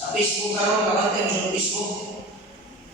Sa Facebook karon kabantay mo sa Facebook.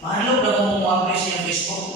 Mahalog na mo mga press ng Facebook.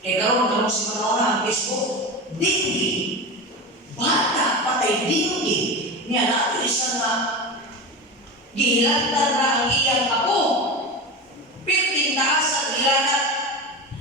Kaya karon si Manaona ang Facebook. Dinggi. Bata patay dinggi. Niya nato isang na gihilatan na ang iyang apo. Piting taas ang gilanat.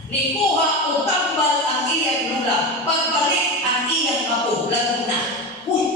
Nikuha o tambal ang iyang lula. Pagbalik ang iyang apo. Laguna. Uy!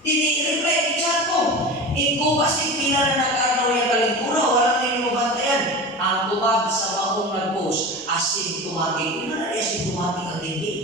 Dini-reply ni chat ko. Ikaw kasi pila na nag-araw yung kaligura. Walang ninyo mabantayan. Ang tubag sa mahong nag-post. Asymptomatic. Ano na asymptomatic ang hindi?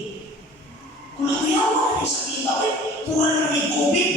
Kung nakuyawa na sa kita ko, pura na may COVID.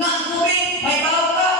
Na COVID, may bawa ka.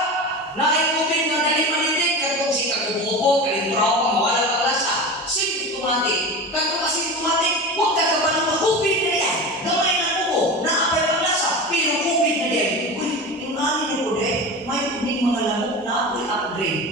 Na ay COVID na dali manitig. Katong si kagububo, kalinturaw pa, mawala ka lasa. Symptomatic. Katong asymptomatic, huwag ka ka ba ng COVID na yan. Gamay na buko, naapay pang lasa, pero COVID na yan. Uy, yung galing na po deh, may kuning mga lamok na apoy upgrade.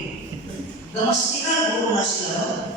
Gamastikan, buro na sila.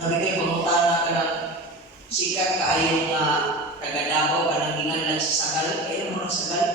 Sabi kayo, pangutana ka ng sikat kaayong taga-Davao ka nang ginganlan sa Sagal. Kaya mo ng Sagal.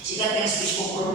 Sikat ka sa Facebook bro.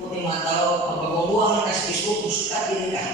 Puting mga tao, magpagbubuang ka sa Facebook, sikat din ka.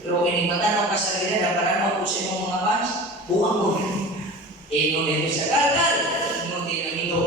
Pero inigmatanaw ka sa rin, napananaw ko sa inyong mga fans, buwang mo. Ino nito sa Sagal. Ino din ang ino.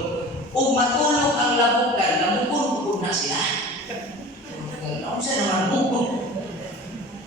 Kung matulog ang labugan, lamukon na sila. Ano siya naman bukod?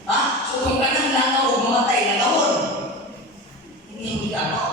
Ha? So kung kanang langaw, mamatay na gawon. Hindi ka mo.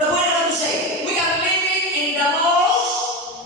The point I want to say, we are living in the most,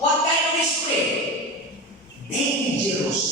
what kind of history? Dangerous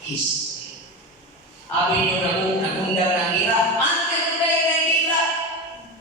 history. Abi nyo nagundang ng gira, until today na gira.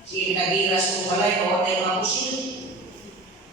Si nagiras kong balay, kawatay mga pusil.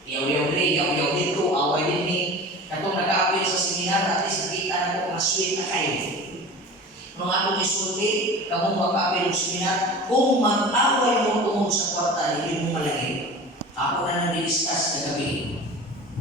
Yaw-yaw rin, yaw-yaw dito, away din ni. Katong nag-aapil sa seminar, at least nakita na ko, mas sweet na kayo. Nung akong isulti, kamong mag-aapil ng seminar, kung mag-away mo tungkol sa kwarta, hindi mo malagay. Ako na nang-discuss na gabi.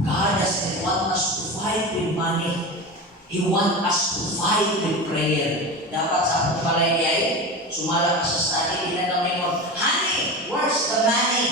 God doesn't want us to fight with money. He wants us to fight with prayer. Dapat sa akong palay ay, sumala ka sa study, ginagawa mo, honey, where's the money?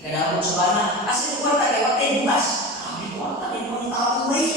Ikadabog sa bana, kasi yung kwarta, kaya watay bukas. Kami kwarta, kaya mga tao may.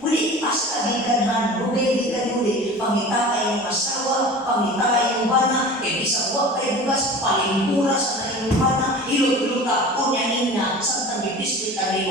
Huli, asa agikanhan, huli, huli, pangita kayong asawa, pangita kayong bana, bisa huwag kayo bukas, palingkura sa kayong bana, hilot-luta, kunyanin na, saan tangibis kita rin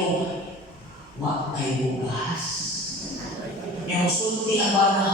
huwag kayo bukas. Yang sulti ang bana,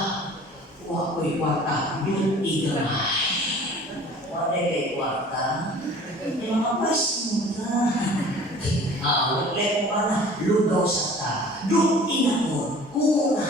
huwag ko'y kwarta, yun igamay. Huwag kayo kwarta, yung mga pas mo na. Ulit mo ka na, lugaw sa ta. Doon inakon, kuna,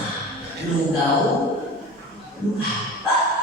lugaw, lugaw.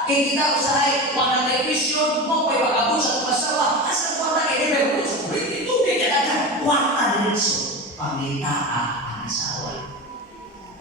Kaya kita ko sa ay, wag na television, mo pa'y pag-abos at masawa, asa ko na kayo, pero kung sa kulit, ito kaya ka wag na diretso, pamitaa ang asawa.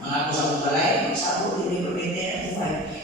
Mga ako sa kong balay, magsabot, hindi ko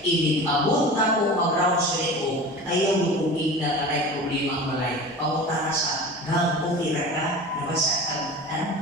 init-abot na ko mag-round sa ito, ayaw lupugin na kanay problema ang balay. Pangunta na sa gang pumira ka, nabasa ka,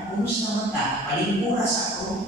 kumusta naman ka, palingkura sa ako.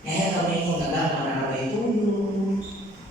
Kaya kami mo nalang manarabay tuyo.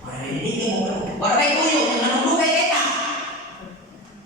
Hindi mo ka, barabay tuyo, nanulugay kita.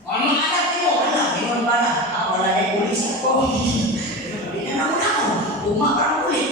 Ang mga anak mo, mayroon ba na? Wala na yung pulis ako. Hindi na naman ako, umakarang ulit.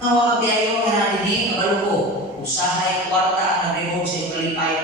Ang mga biyayo nga natin din, kabalo ko, usahay, kwarta, ang nag-remove sa yung kalipay,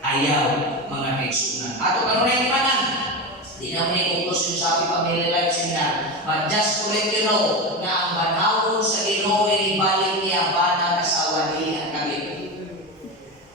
ayaw, mga kaigsunan. Ato ka na yung ipanan. Di naman yung utos yung sabi Family Life Seminar. But just to let you know, na ang banawon sa Ginoo ay ibalik niya bana kasawa niya kabit.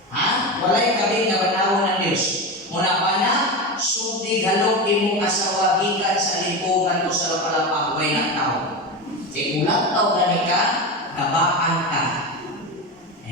Ha? Walay kabit na banawon ng Diyos. Muna bana, subdig halog imong asawa gikan sa lipugan ko sa lapalapa, way na tao. Kaya ulang tao gani ka, gabaan ka.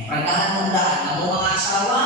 Pagkahan mong daan, ang mga asawa,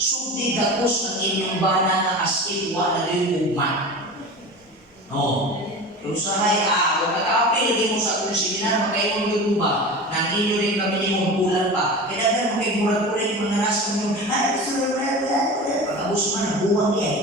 subdig kapos ang inyong bana na as-in wala rin ugman. No. Kung sahay, kung nag-aapil, hindi mo sa kong seminar, magkayo mo yung ba, nang inyo rin kami niyo bulan pa. Kaya dahil mo kayo murag-murag yung mga nasa mo, pagkabos man, nabuwang yan.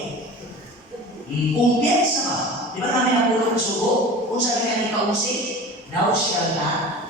Kumpiyansa ba? Di ba kami napulong sugo? Kung sabi nga ni Kausik, thou shall not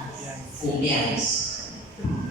kumpiyansa.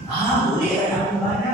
Muli ka na akong bana.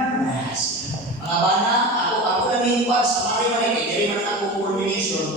Mga bana, ako lang yung pa, sa mari-mari, kaya dali man akong coordination.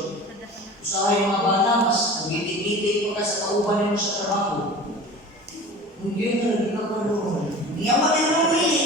Usahay mga bana, mas nagbitik-bitik mo ka sa kauban mo sa trabaho. Hindi na lagi ka pa doon. Iyawa na naman pili.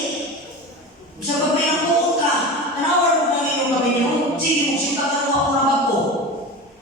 Sa bagay ang tuon ka, tanawar mo lang yung kami niyo. Sige, kung sita ka naman ako na bago.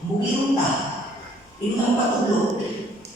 Bugirong ta. Ito ang patulog.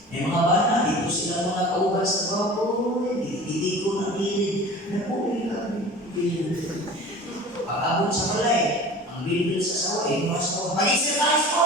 May mga bata, dito sila mga kaugas na bago. Hindi ko nakilig. Napuwi kami. Pag-abot sa balay, ang bilbil sa sawa, mga sawa. Mag-exercise po!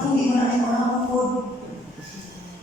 Ang hindi mo na rin mga po.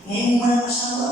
Ngayon mo na kasawa.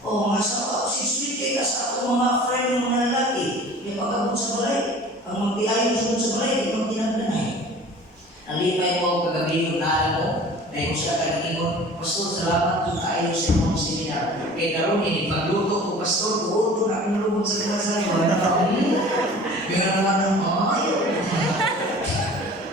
O, mga sawa, sweet kay sa ako mga friend ng mga lalaki. Yung pag-abot sa balay, ang magpilayo sa balay, hindi mo tinagdanay. Nalipay mo ang kagabi yung naalam mo, dahil ko siya kaningin, Pastor, salamat kung tayo sa mga seminar. Kaya karoon ini, pagluto ko, Pastor, doon na akong nalubog sa kalasan. Kaya naman ang ayaw.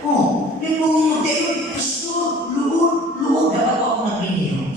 Oh, yung mga tayo, Pastor, lubog, dapat ako nagpinyo.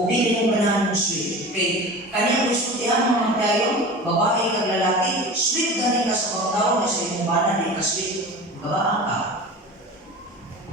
Huwag din yung banahan ng sweet. Okay, kanyang gustotihan mga tayo, babae kag lalaki, sweet galing ka sa mga tao, kasi yung bana din ka sweet, babaan ka.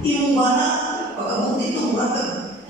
Yung bana, pag-abot dito, murag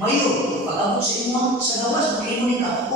mayo, pag-abot sa inyo sa gawas, mag-imunin ka,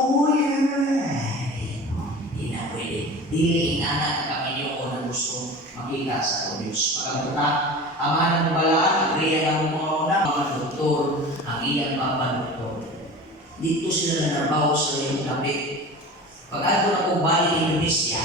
hindi na pwede. Dili inanak kami niyo o na gusto makita sa Diyos. Pag-abot ama ng balaan, agriya ng mga doktor, ang iyang papadoktor. Dito sila nanarbaho sa iyong tabi. Pag-ato na po bali Indonesia,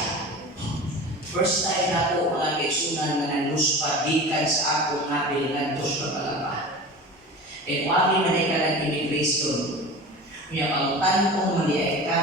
first time na po mga kaisunan na nandus pa gikan sa akong nabil na dos pa talaga. E kung aking manay ka ng immigration, kaya pangutan kong maliay ka,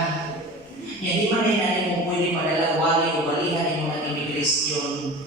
kaya di man ay mo pwede madalang wali o balihan yung mga immigration.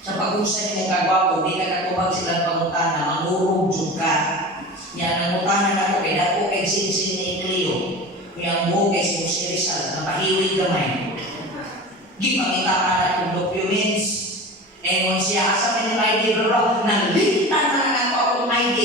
Sa pag-usan yung kagwapo, di ka katubag silang pangutan na mangurog ka. Yan ang utanan ako, kaya ako kay Sinsin ni Cleo, kaya mo kay si Rizal, napahiwig gamay. Gipangitaan na itong documents. Ewan siya, sa mga ID bro, nalintan na ako akong ID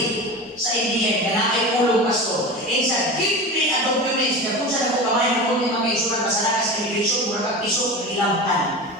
sa ADM, na ay pulong pastor. E sa gifting na documents, na kung saan ako kamay, na kung mga isuran pa sa lakas ng immigration, mura kang pisok, ng ilampan.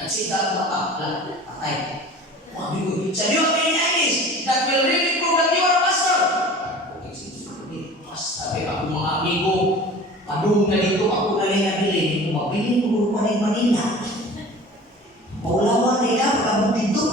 Nagsita ang matapla, patay. Sa New York IDs, that will really prove that you are a pastor. Sabi ako mga amigo, padung na dito, ako na rin nabili. Kung mabili mo pa rin Manila. Paulawan na ikaw, pagkabot dito.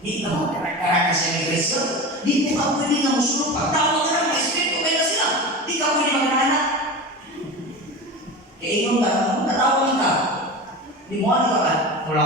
Di ka mo, karaka sa immigration. Di mo ka pwede nga musulong. Pagtawag ka lang, may espiritu kayo na sila. Di ka pwede magkananak. Kaya yung tatawag ka. Di mo ano ka ka? Wala.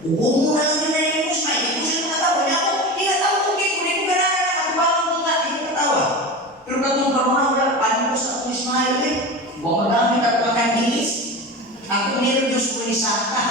Ugo mo na lang na yung musma. Hindi ko siya nakatawa niya ako. Hindi natawag ko kayo. Hindi ko gananak. Nakatubawan ko nga. Hindi ko natawa. Pero katong karuna, wala. Paano ko sa akong ismail eh? Huwag magamit at makandinis. Ako nervyos ko ni Sata.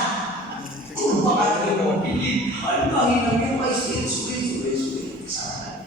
Kung baka tayo naman pilit. Ano ba ang inang may spirit. Sata.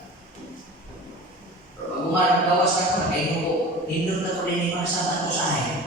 Pero pag umarap gawas ako, kayo ko, nindot na ko rin yung mga Sata ko sa akin.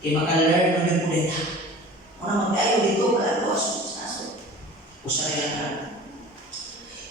Kaya maka-learn mo yung kulit. Muna mag-ayo dito, wala gawas mo. Usa rin lang.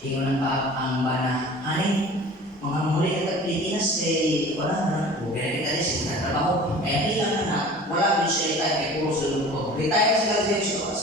Ingon ang bana. Haning, mga muli at Pilipinas kay wala na. Kaya kita rin sila trabaho. Kaya nilang na wala din siya retire kay puro sa lumuto. Retire sila sa Diyos.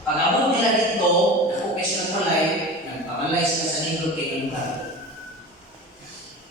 Pag-abot nila dito, nakukay silang palay, nagpamalay sila sa nindot kay lugar.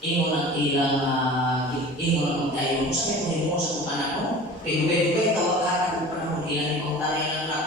Ingon ang ilang ingon ang tayo. Kung sabi mo sa kung anak mo, kay dugay-dugay tawag ka na kung panahon ilang ikong tanay lang na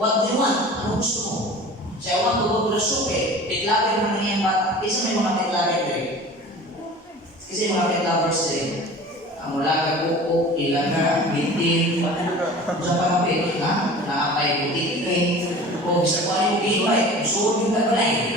what do you want? Ano gusto mo? Saya want to go to the soup eh. Petlager naman niyan bata. Isa may mga petlager eh. Kasi mga pet lovers eh. Ang mula ka kuko, ilaga, bitin, sa pangapit, ha? Nakapay butik eh. O bisa ko yung gilay, suod yung balay.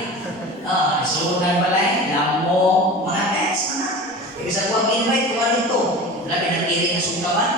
Suod ng balay, lamo, mga pets, mga. Bisa ko ang invite, kuha nito. Labi ng kiring na sungkaman.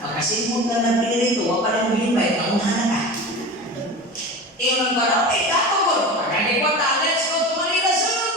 Pagkasimod ka ng kiring ito, wag pa rin yung invite, maunhanan ka. Iyon ang parang, dato ko. Pagkali ko, let's go to Manila Zoo.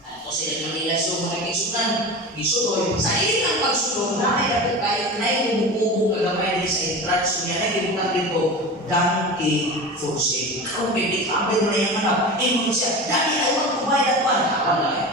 At sila Manila Zoo, mga kisunan, gisuloy. Sa ilang pagsulong, na ay kahit na yung bububong kagamay din sa entrance niya, na yung dito, Donkey for sale. Kung may big-upin na yung hanap, iyon siya, Daddy, I want to buy that one. Kawan lang eh.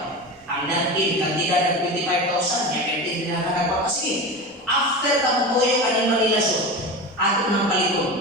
Ang Donkey, kandida ng 25,000, niya kaya din na hanap pa. Sige, after na mo yung kanyang Manila Zoo, ato ng paliton.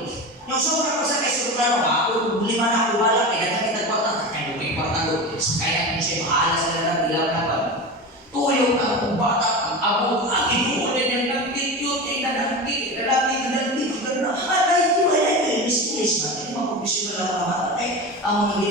Yung sobrang pa sa kaisuruklaro ha, kung lima na ako wala, kaya kita kwarta, kaya may kwarta ko, kaya kung siya maalas na lang, ilang naman. Tuyong ang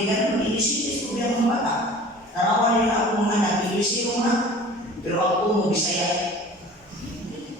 ganun, iisipis ko bilang mga bata. Tarawan nila ako mga anak, iisipin mo na. Pero ako mo, Bisaya.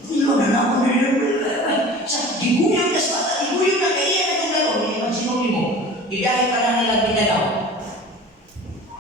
Ilo na na ako na sa giguyang na sa bata, giguyang na kaya na itong lalo. Hindi naman sinuli mo. Idahin pa na nilang binalaw.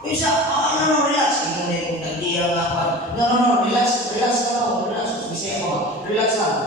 Isa, relax. Hindi mo na yung nagdiyaw nga pa. No, relax ka. Bisaya ko, relax lang.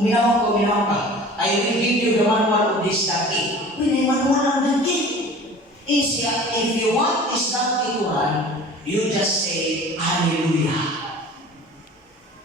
Minawang ka. I will give you the manual of this donkey. May manual ng donkey. If you want this donkey to run, you just say, Hallelujah.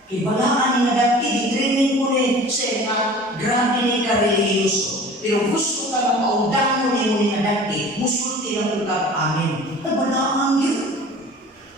Ibalaan ni na donkey, di-training ko rin siya na grabe ni ka-religyoso. Pero gusto ka ng maundang mo ni na donkey, musulti ng ulag amin. Ibalaan yun.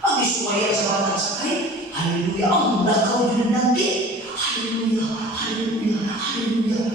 Ang isumaya sa batang sakay, Hallelujah. Ang lagaw yun ng donkey. Hallelujah.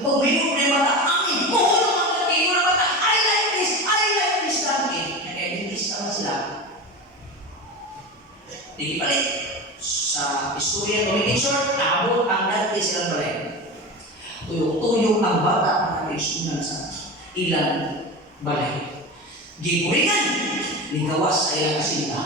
Pag may problema na amin, kukulo ang donkey, kukulo ang donkey, I like this donkey. Nag-editist naman sila. Di balik. Sa istorya ng short, naabot ang donkey silang balik. Tuyok-tuyok ang bata ang kapisunan sa ilang balay. Giguringan, ligawas sa ilang kasinta.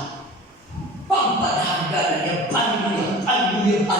Pagpadahangga na niya, Hallelujah.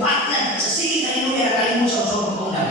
Partner, sa sige na ino kaya nakalim mo sa usong pagpundan.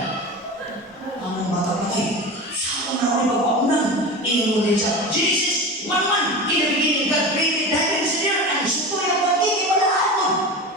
Ang bata patay, saan na ako ipagpapunan? Ino din sa Jesus, 1:1, in the beginning, God created heaven and earth, and gusto ko yung pagkiki wala ako.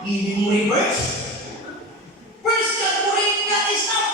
Gini mo reverse. First God created God is not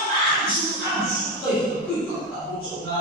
kakabusok na.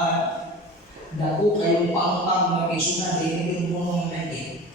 Dako kayong pang-pang na kisunan, dinigin mo nung nanti.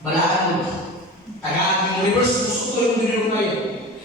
Balaan mo. Tagaan mo reverse, gusto ko yung biniro kayo.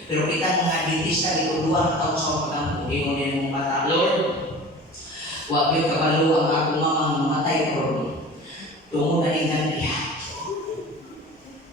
Pero kita mga dentista, ito 2 taon sa pagkampo, ingon din mong mata. Lord, huwag yung kabalo ang akong mamang matay ko. Tungo na ingan niya.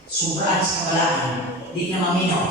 Sobraan sa kabalaan, di na maminaw.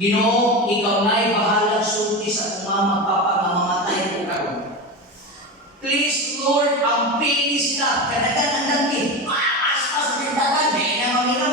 Ginoo, ikaw na'y bahala sulti sa kung mamang-papa na mamatay ko karon. Please, Lord, ang pili sila. Kadagan ang dangkin. As-as bintagan, di na maminaw.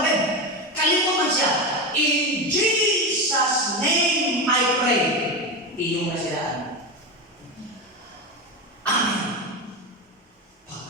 Kalimutan siya. In Jesus' name I pray. Iyong na sila. Amen.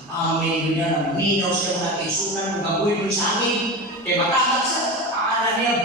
Amen yun yan. Ang minaw siya mga kaisunan. Gagawin mo sa amin. Kaya matamat sa paanan niya.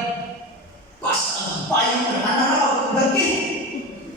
Basta ang bayan ng nanaraw. Gagawin.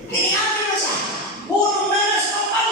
Kiniamin na siya. Punong nanas kapal.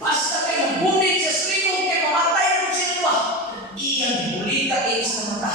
Basta kayo bunit sa slimog. Kaya mamatay mo siya. Iyang bulita kayo sa mata.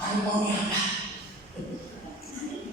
Ano mo niya na?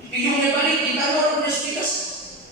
Iyong nabalik. Itanong niya spikas.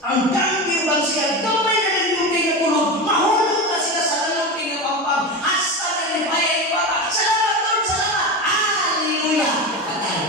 Ang dami bang siya. Damay na rin yung kinatulog. Mahulog na sila sa lalong kinapampam. Hasta na rin bayan yung bata. Salamat Lord, salamat. Hallelujah. Patay.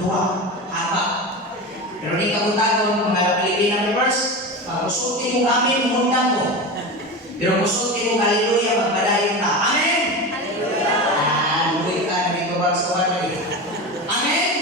Dua. Haba. Pero di kabutagon, mga Pilipina members, makusulti mo kami, mungundang ko. Pero kusulti mo, hallelujah, magpadayon ka. Amen? Hallelujah. Luwi ka, may kabal sa wala rin. Amen?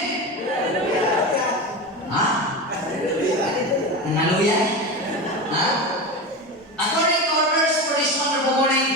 Ha? Hallelujah? Ha? According to our verse for this wonderful morning,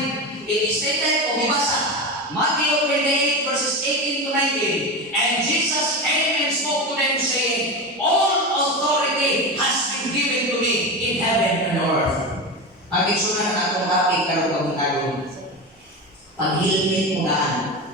it is stated, o bibasa, Matthew 28 verses 18 to 19, and Jesus came and spoke to them saying, all authority has been given to me in heaven and earth. Ang isunan na akong topic karong pagkakaroon. Paghilmit mo daan.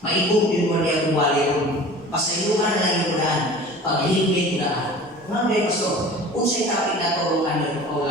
Maibog yung mo niya buwali ron. Pasayuhan na lang yung daan. Paghilmit mo daan. Mga may pastor, kung sa'y topic na ito o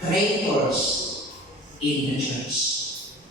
traitors in the church.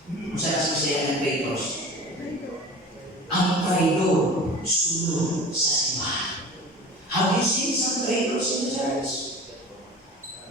Kung saan nasasaya ng traitors? Ang traidor sulod sa simbahan. Have you seen some traitors in the church?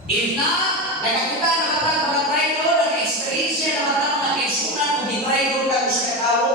If not, nagkakita na mga traidor, nag-experience na mga kaisunan kung di-traidor ka sa katao.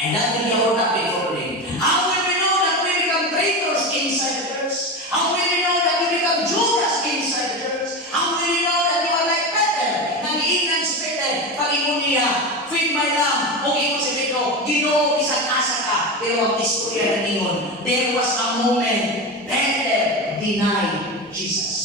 And that will be our topic for today. How will we know that we become traitors inside the church? How will we know that we become Judas inside the church? How will we know that we are like Peter, nag-iinan si Peter, pag-ingon niya, feed my lamb, kung ingon si Pedro, Ginoo, isang asa ka. Pero ang istorya na ingon, there was a moment, Peter denied Jesus.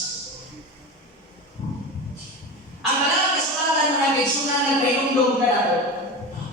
Ang malang kasalanan mo na kaisunan ng kainundong ka na po.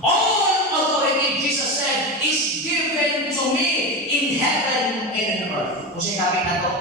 All authority, Jesus said, is given to me in heaven and in earth. Kung siya topic na to?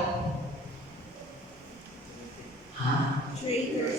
Ha? Traitors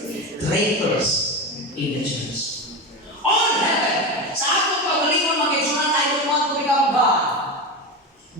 in the church. All heaven! Sa akong pagalingon mga kaibigan, I don't want to become God.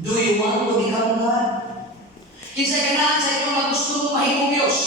Do you want to become God? Kinsa ganahan sa inyong mga gusto mong mahimong Diyos,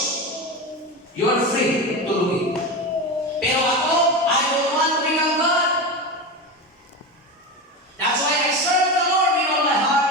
you are free to do it. Pero ako, I don't want to become God. That's why I serve the Lord with all my heart.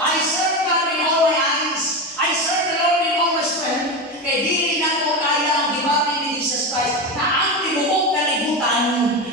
I serve God with all my eyes. I serve the Lord with all my strength. Kaya dili na ko kaya ang gibatin ni Jesus Christ na ang tinuok kalibutan,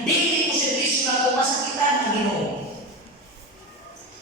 dili ko servisyo na ko masakitan ang Ginoo.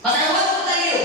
But I want to tell you,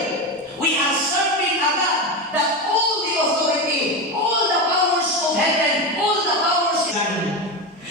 we are serving a God that all the authority, all the powers of heaven, all the powers of heaven.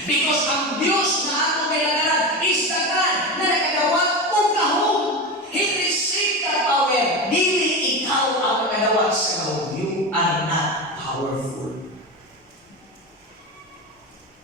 Because ang Diyos na atong kailangan is the God na nakagawat o kahong. He received that power. Dili ikaw ang nakagawat sa kahong. You are not powerful.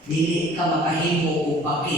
Dili ka makahimo o papi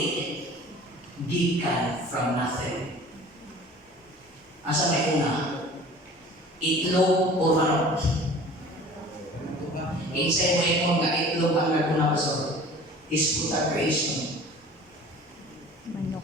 gikan from nothing. Asa may una? Itlog o manok? Insay mo imong nga itlog ang naguna pa sa is puta creation.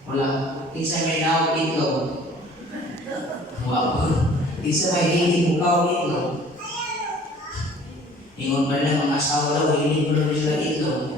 Wala. Insay may naog itlog. Wow. Insay may hindi bukaw itlog. Ingon pa lang mga asawa daw, hiling mo lang sila itlog.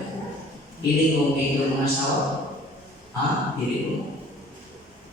Hiling mo itlog mga asawa? Ha? Hiling mo?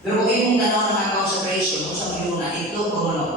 Pero kung imong ganaw na nakaw sa creation, kung sa mga na itlog o manok?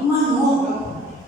Manok.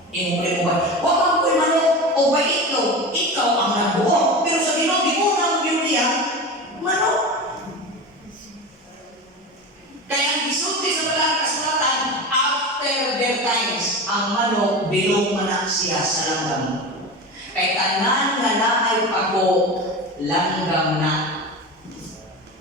Imong mo ba? Huwag ang ko'y manok o ba itlog? Ikaw ang nabuo. Pero sa Ginoo, di mo na ang Biblia, manok. Kaya ang gisulti sa Balang Kasulatan, after their times, ang manok, bilong manak siya sa langgam. Kaya tanan nga naay ako, langgam na.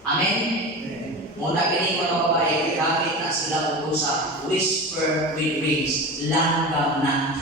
Amen? Muna kini mga babae, gamit na sila upo sa whisper with wings, langgam na.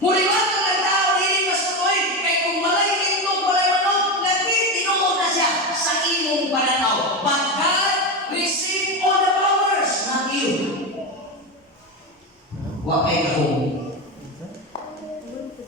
Muriwan ka ng tao, hindi masukoy, kaya kung malay itlog, malay manok, lagi, tinuod na siya sa imong pananaw. But God receive all the powers, not you. Wakay ka home.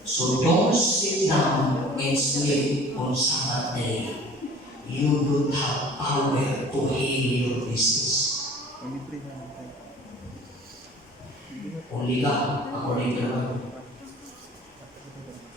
So don't sit down and sleep on Sabbath day. You don't have power to heal your business. Only God, according to the Bible.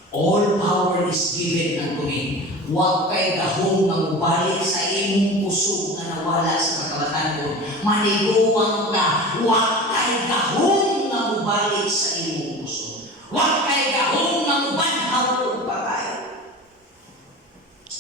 All power is given unto me. Huwag kay gahong magbalik sa imong puso na nawala sa kakabatan ko. Maniguwang ka. Huwag kay gahong magbalik sa imong puso. Huwag kay gahong magbanhaw o patay.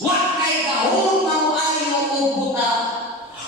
Huwag kay gahong mamuayo o buta.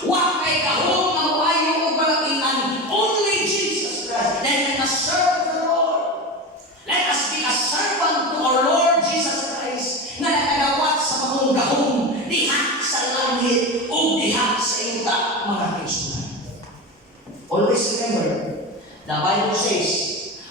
Huwag kay gahong mamuayo o balakitan. Only Jesus Christ. Let us serve the Lord. Let us be a servant to our Lord Jesus Christ na nakagawat sa mga gahong diha sa langit o diha sa iyong mga kaisunan. Always remember, the Bible says,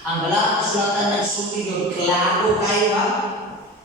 ang Balang Kasulatan nagsulti doon, klaro kayo ha?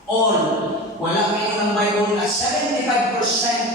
All. Wala kayo ng Bible na 75%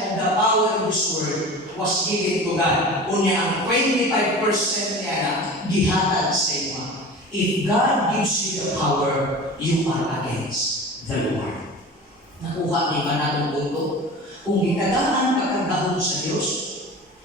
of the power of this word was given to God. Unya ang 25% niya na gihatag sa iyo. If God gives you the power, you are against the Lord. Nakuha ni ba natin punto? Kung gitadaan pagkagahon sa Diyos,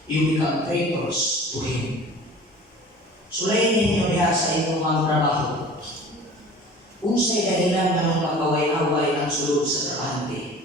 you become traitors to Him. Sulayin ninyo diha sa inyong mga trabaho. Kung sa'y dahilan ng pagkaway-away ang sulod sa trabahante.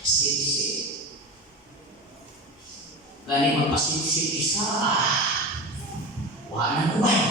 Sip-sip. Gani magpasip-sip isa. Wala na uban.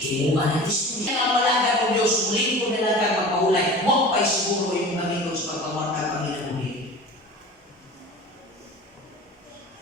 Hinuha na gusto. Yan ang malaga ng Diyos. Muling ko nalaga magpahulay. Huwag pa'y siguro yung Panginoon sa pagkawarta Panginoon.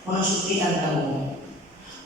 Kung sutihan ka mo,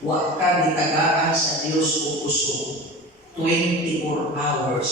huwag ka ditagaan sa Diyos o puso 24 hours.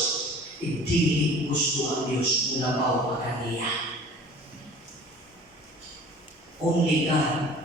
Hindi gusto ang Diyos mulabaw ka kaniya. Only God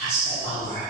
has the power.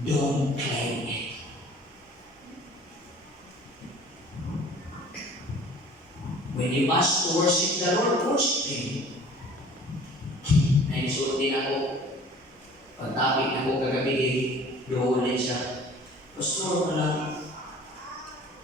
Don't claim it. When you ask to worship the Lord, worship Him. din ako. Pag-topic na ko kagabi, doon siya. Pastor,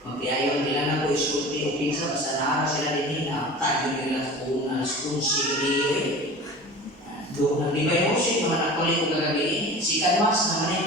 magpiayon nila na po isulti o pinsa, basta naara sila din na tayo nila kung responsibility. Doon na di ba yung musik naman ako rin kagabi, si Kanmas naman eh.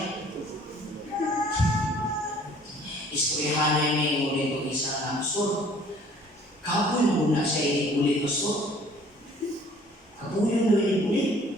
Istoryahan na yung ulit itong isa na, Pastor, kapoy na muna siya ulit, Pastor. Kapoy na ulit.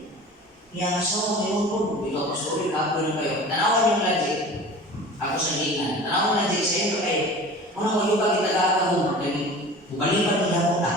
Yang asawa ngayon po, ikaw, Pastor, kapoy na kayo. Tanawan yung logic. Ako sa gina. Tanawan logic sa inyo kayo. Unang kayo ba kita kakahong, balipan niya mo na.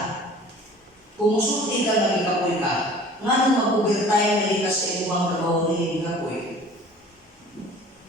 Kung musulti ka na ikapoy ka, nga nang mag-overtime na ika sa ibang trabaho ni ikapoy.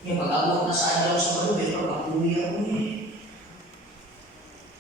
Yung pag-abot na sa adlaw sa malubi, pagkapuwi ako eh.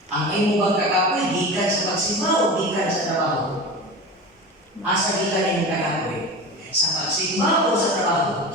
Ang imo bang kakapoy, gikan sa pagsimba o gikan sa trabaho? Asa gikan yung kakapoy? Sa pagsimba o sa trabaho?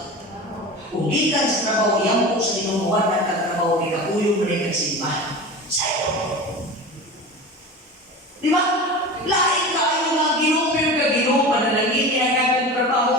Kung gikan sa trabaho, yan po sa dinumuhan at katrabaho, ikapuyo mo rin nagsimba. Sa iyo. Di ba? Lain ka ay mga ginupir ka ginup, panalangin niya ang akong trabaho.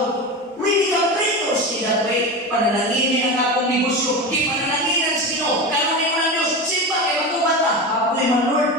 Really ka pretos, sinatway, panalangin ang akong negosyo. Di panalangin ang sino. Kanunin mo ng Diyos, simba kay matubata. Apoy man, Lord.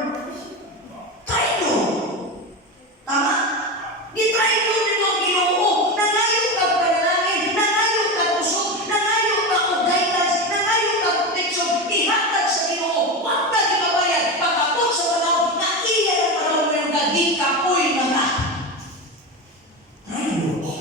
Try to. Tama? Di-try to din ang Ginoo. Nangayon ka panalangin, nangayon ka pusok, nangayon ka guidance, nangayon ka protection. Ihatag sa Ginoo. Huwag ka ginabayan. Pagkapot sa panahon, na iyan ang panahon mo yung gaging kapoy na ka. Try to.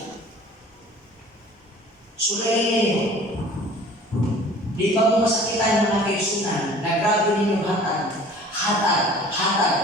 Sulayin ninyo. Di ba mo masakitan mga kaisunan, na grabe ninyong hatag.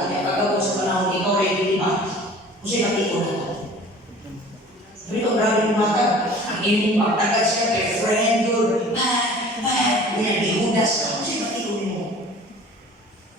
Kung ipagkapo sa panahon, ikaw rin dilima. Kung sa'yo nakiko na ito. Sabi ko, grabe mong hatag. Ang inyong pagtagad siya kay friend yun. Bihudas ka. Kung sa'yo nakiko mo.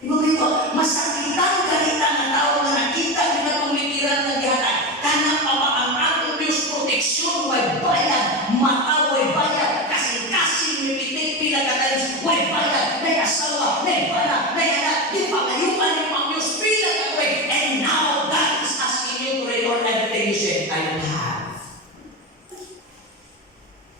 Di ba kayo, masakitan kalita ng tao na nakita nila kung litiran ng dihatag. Kana pa ba ang atong Diyos proteksyon, way bayad, mata, way bayad, kasing-kasing, may pitik, pila ka times, way bayad, may asawa, may bala, may anak, di pa kayuan yung mga Diyos, pila ka way, and now God is asking you to return everything you said, I don't have.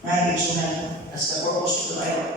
Nagiging sunan, that's the purpose of the Bible.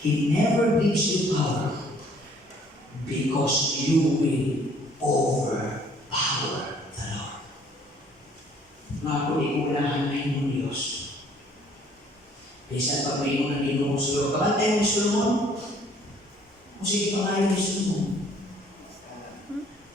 He never gives you power because you will overpower the Lord. Mga kulikulahan na yung Diyos. Bisan pag may mga Ginoo mo sulong. Kabantay mo sulong. Kung sige pa kayo may sulong.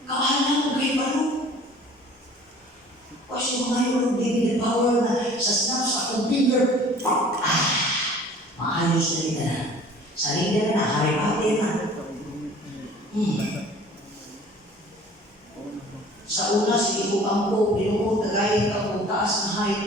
Kawahan mo kayo pa rin. Kasi mga yun, give me the power na sa snap sa akong finger. Maayos na rin na. Sa leader na, haripati na. Sa una, sige po ang po, Ginoo, tagayin ka kung taas na height.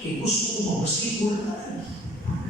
Kaya gusto ko mag-basketball ka.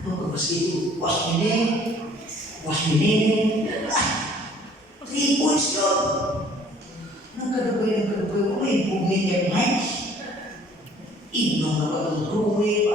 Mag-basketball. Wash me name. 3 points yun. Nagkadabay. Uy, bumili yung height. Inom na ba itong drawing?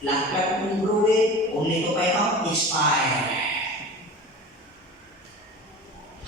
Lakad ng drawing. Only to pay out, expire.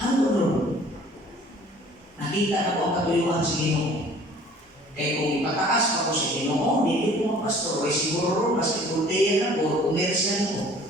Hanggang doon, nakita na po ang katuyuan sa Ginoo. Kaya kung ipataas pa po sa Ginoo, hindi po mapastor. Ay siguro, mas ikulteyan na po, komersyal mo.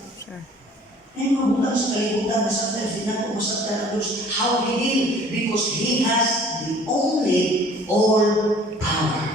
May mga butang sa kalibutan na sometimes di na po masaktan ang Diyos. How He did? Because He has the only all power.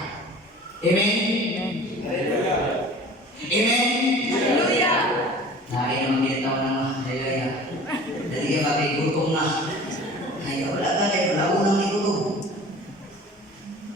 Amen? Amen? Hallelujah! Nari naman ginataw na mga hallelujah. Dali ka ba gutom na? Ay, wala ka kayo, wala unang may gutom.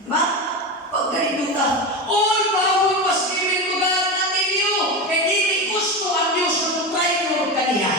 Diba? Pag ganito ka, all power was given to God not in you. And hindi gusto ang Diyos na tutry mo kaniya.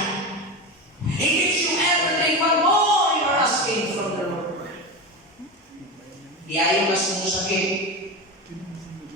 He gives you everything, what more you're asking from the Lord. Di ayaw mas sumusakit.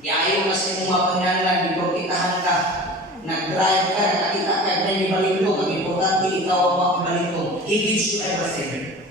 Di ayaw mas yung mga pangalan, ipagkitahan ka. Nag-drive ka, nakakita ka, ganyan balintong. Ang importante, ikaw ang makabalintong. He gives you everything.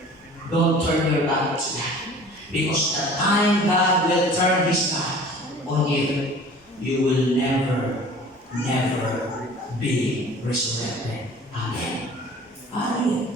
Don't turn your back to that. Because the time God will turn His back on you, you will never be resurrected. Amen. Hallelujah.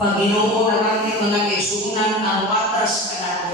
Panginoon ang ating mga kaigsunan ang patras kanato.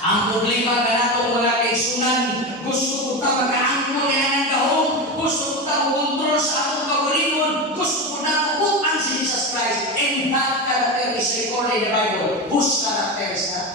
Ang problema kanato mga kaigsunan, gusto ko ta makaangkon na ng gahom, gusto ko ta kontrol sa atong kagulingon, gusto ko na tukutan si Jesus Christ. And that character is recorded in the Bible. Whose character is that?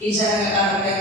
Kinsa nga character?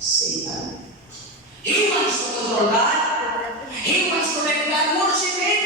Satan. He wants to control God. He wants to let God worship Him.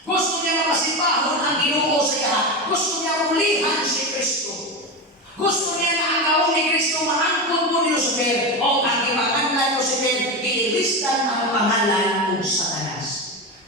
Gusto niya mapasipahon ang Ginoo sa iya. Gusto niya ulihan si Kristo. Gusto niya na ang gaong ni Kristo maangkon mo ni Lucifer. O ang ipakanlan Lucifer, ililistan ang pangalan ng Satanas.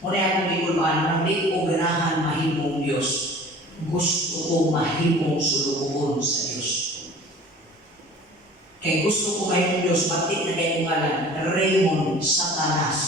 Muna ang nagigulbaan, hindi ko ganahan mahimong Diyos. Gusto ko mahimong sulubuhon sa Diyos. Kaya gusto ko mahimong Diyos, pati na kayo ngalan, Raymond Satanas.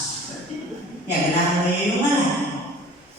Yan, ganahan mo niya yung ngalan.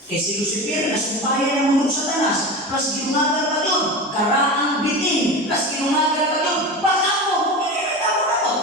Kaya si Lucifer, nasumpayan ng mga Satanas, plus ginumagal pa yun, karaang bitin, plus ginumagal pa yun, baka mo, ginimita mo na to.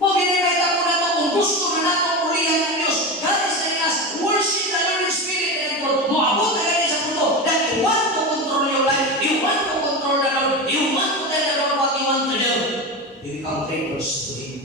Ginimita mo na to kung gusto na nato ulihan ng Diyos. God is telling us, worship the Lord in spirit and in truth. Moabot na kayo sa mundo that you want to control your life, you want to control the Lord, you want to tell the Lord what you want to do. You become traitors to Him.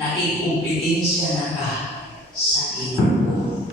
Nakikumpetensya na ka sa Ginoo.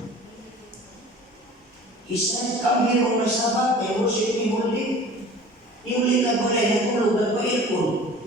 He said, come here on my Sabbath and worship me holy. Iuli ka gulay na tulog at pa-aircon.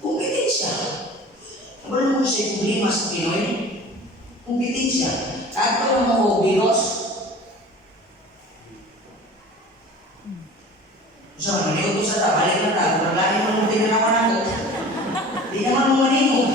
Kumpetensya. Wala mo siya problema sa Pinoy? Kumpetensya. At ito mo, Binos. So, maniyo ko sa ta, balik na ta. Lain mo din na naman ako. Di naman mo manimo.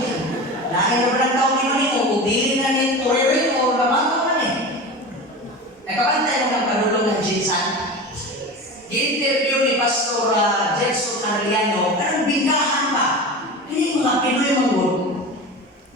Lain mo lang tao ni manimo. Kung dili na ni Torero o lamang mo man eh. Nakabantay mo ng panulong ng Jinsan. Gi-interview ni Pastor Jelson Arellano, karang bingkahan pa. Kaya mga Pinoy manggod.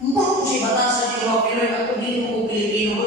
Mbot ko si batasan yung mga Pinoy at kung hindi mo ko Pilipino.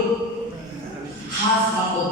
Half ako.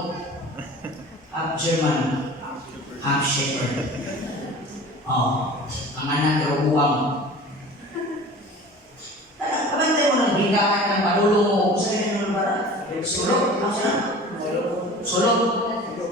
Half German. Half shepherd. Ang anak ng buwang. Kabantay mo ng bingkahan ng panulong mo. Saan yan naman para? Sulog? Ano siya? Sulog.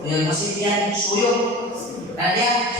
Yung masipyan, suyog. Kaya,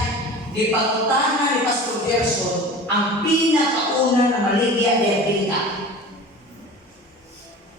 di pagkutana ni Pastor Gerson ang pinakauna na maligya ng bingka.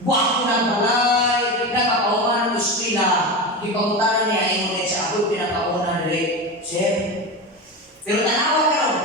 Buwak ng balay, nakapauman ng eskwela, di pagkutana niya, ingon siya, ako'y pinakauna nila. Sir, pero tanawa ka ron.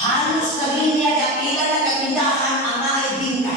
Halos kami niya kapila na kapindahan ang mga bingka.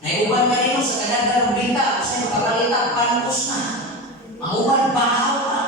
Naiuban ka rin sa kadagdag ng bingka kasi makapalitan panukos na. Ang uban bahaw ka.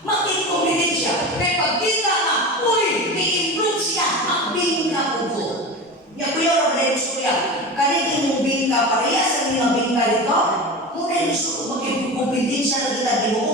Mag-inkompetensya. Kaya pagkita ka, uy, may-improve siya. Ang bingka ko. Yan ko yung rin gusto niya. Kanitin mong bingka, pareha sa mga bingka dito. Muna yung gusto ko mag-inkompetensya na kita di mo.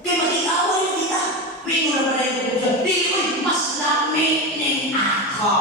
Kaya mag-iaway kita. Pino na pala yung kumpetensya. Di ko, mas laminin ako.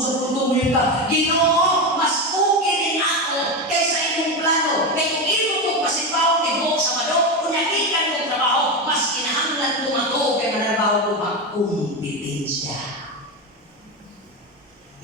Sa punto mo yun ka, Ginoo, mas okay din ako kaysa inyong plano. Kaya kung ino kong pasipaw ni Bok sa madok, kung nakikan kong trabaho, mas kinahanglan kong ako kaya manarabaho ko magkumpetensya.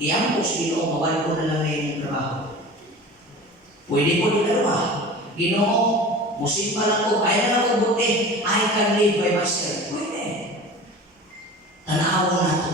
Iyan po si Ginoo, mawal ko na lang na inyong trabaho. Pwede ko din dalawa. Ginoo, musimba lang ko, kaya na ako buti, I can live by myself. Pwede. Tanawa na ito.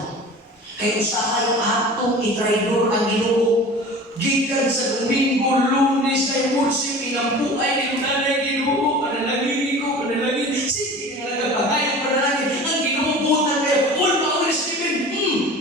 Kaya usaha yung atong itraidor ang Ginoo. Gikan sa Domingo, Lunes, ay worship, pinambuhay ng nanay Ginoo, panalangin ko, panalangin. Sige nga lang, pagayang panalangin. Ang Ginoo butan kayo. All power is given.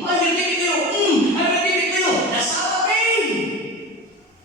I will give it to you. I will give it to you. Nasawa kayo.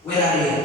Where are you?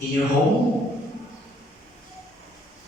In your home?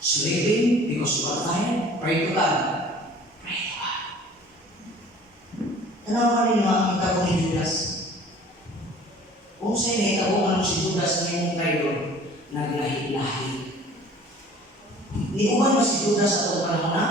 Sleeping because you are tired? Pray to God. Tanawa rin mga kita ko ni Judas. Kung sa'yo na ito kung si Judas na yung traidor, naglahi-lahi. Niuman ba si Judas sa itong panahon na?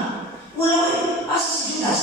Wala ba yun? Asa si Judas?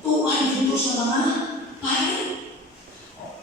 Tuhan dito sa mga pari.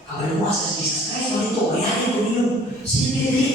Kabaluwas sa Jesus Christ, wala ito, bayarin ko niyo. Silbiri,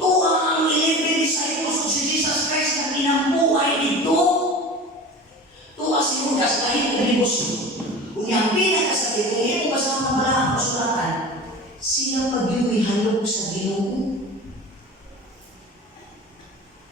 tuwang ang ilibiri sa ito si Jesus Christ na pinambuhay dito. negosyo. Kung yung pinakasakit, kung yung kasama pala ang kasulatan, siya pag-ihalog sa Ginoo.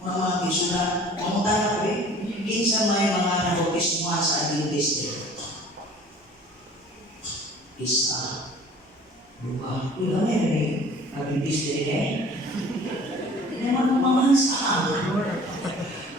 Mga kisulat, mamunta na ko kinsa may mga nabautismuhan sa Adventist. Isa, dua, kami rin, Adventist din eh. Hindi naman kumaman sa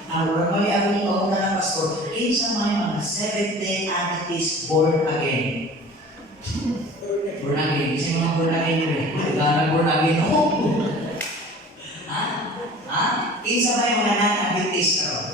Wala kami akong mauna ng pastor, kinsa may mga Seventh-day Adventist born again. Born again, kasi mga born again yun eh. Nagana born again ako. Ha? Ha? Kinsa may mga non-Adventist karon?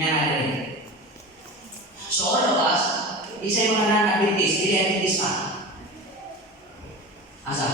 Nga na rin. So all of us, isa yung mga non-Adventist, hindi Adventist pa. Asa?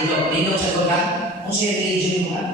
Tindog sa ko ka? Kung siya religion mo ka?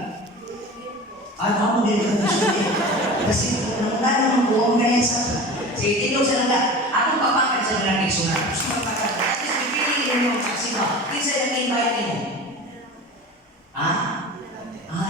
Ako din ka na siya. Kasi wala naman buong kaya sa... Sige, tindog sa nangga. Akong papakan sa mga nagsunan. Gusto magpakan. At least pipili mo kasi ba? Kinsa yung invite mo? Ha?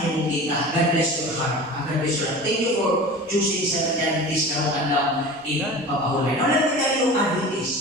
Yung kita. God bless your heart. God bless your heart. Thank you for choosing sa Adventist karong adlaw in papahulay. Now, let me tell you Adventist.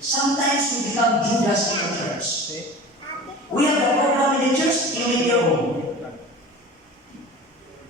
Sometimes we become Judas in the church. We have the program in the church, you make your own.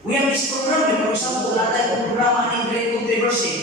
We have this program, for example, natin ang programa ng Great Controversy.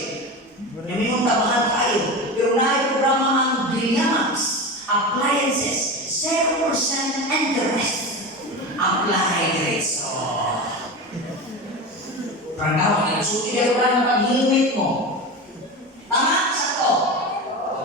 Yung mga tamahan tayo. Pero na programa ang Greenyamax, Appliances, 0% interest. Apply diretso. Pranggawa na so hindi ko lang pag-limit mo. Tama sa to.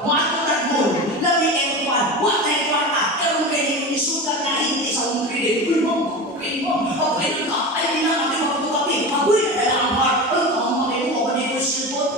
Mga tagmul, labi M1, what ay kwarta, karong kayo yung isugat na hindi sa mong credit. Uy mo, okay ka, ay di na natin magtukapi. Agoy na kaya ang heart. Ay, kamamay mo, ako dito silpot.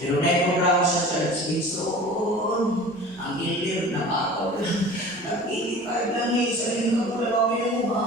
Pero na yung programa sa church, Wilson, ang ilir na ako. Nag-85 lang eh, sa lingkang ko lang kami mo ba?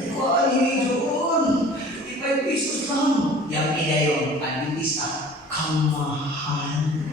Ikaw ani doon. 85 pesos lang. Yang ina yung Adventista, kamahal.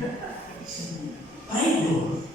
Prendo.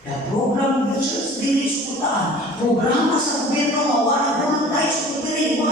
The program ng church din iskutaan. Programa sa gobyerno, mawala doon tayo sa gobyerno.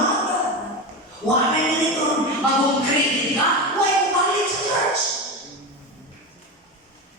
Wala na nito. Magong credit ka, why balik sa church?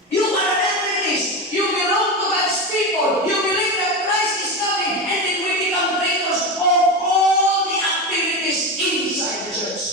You are an Adventist. You belong to God's people. You believe that Christ is coming, and then we become traitors of all the activities inside the church.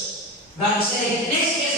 God is saying, this is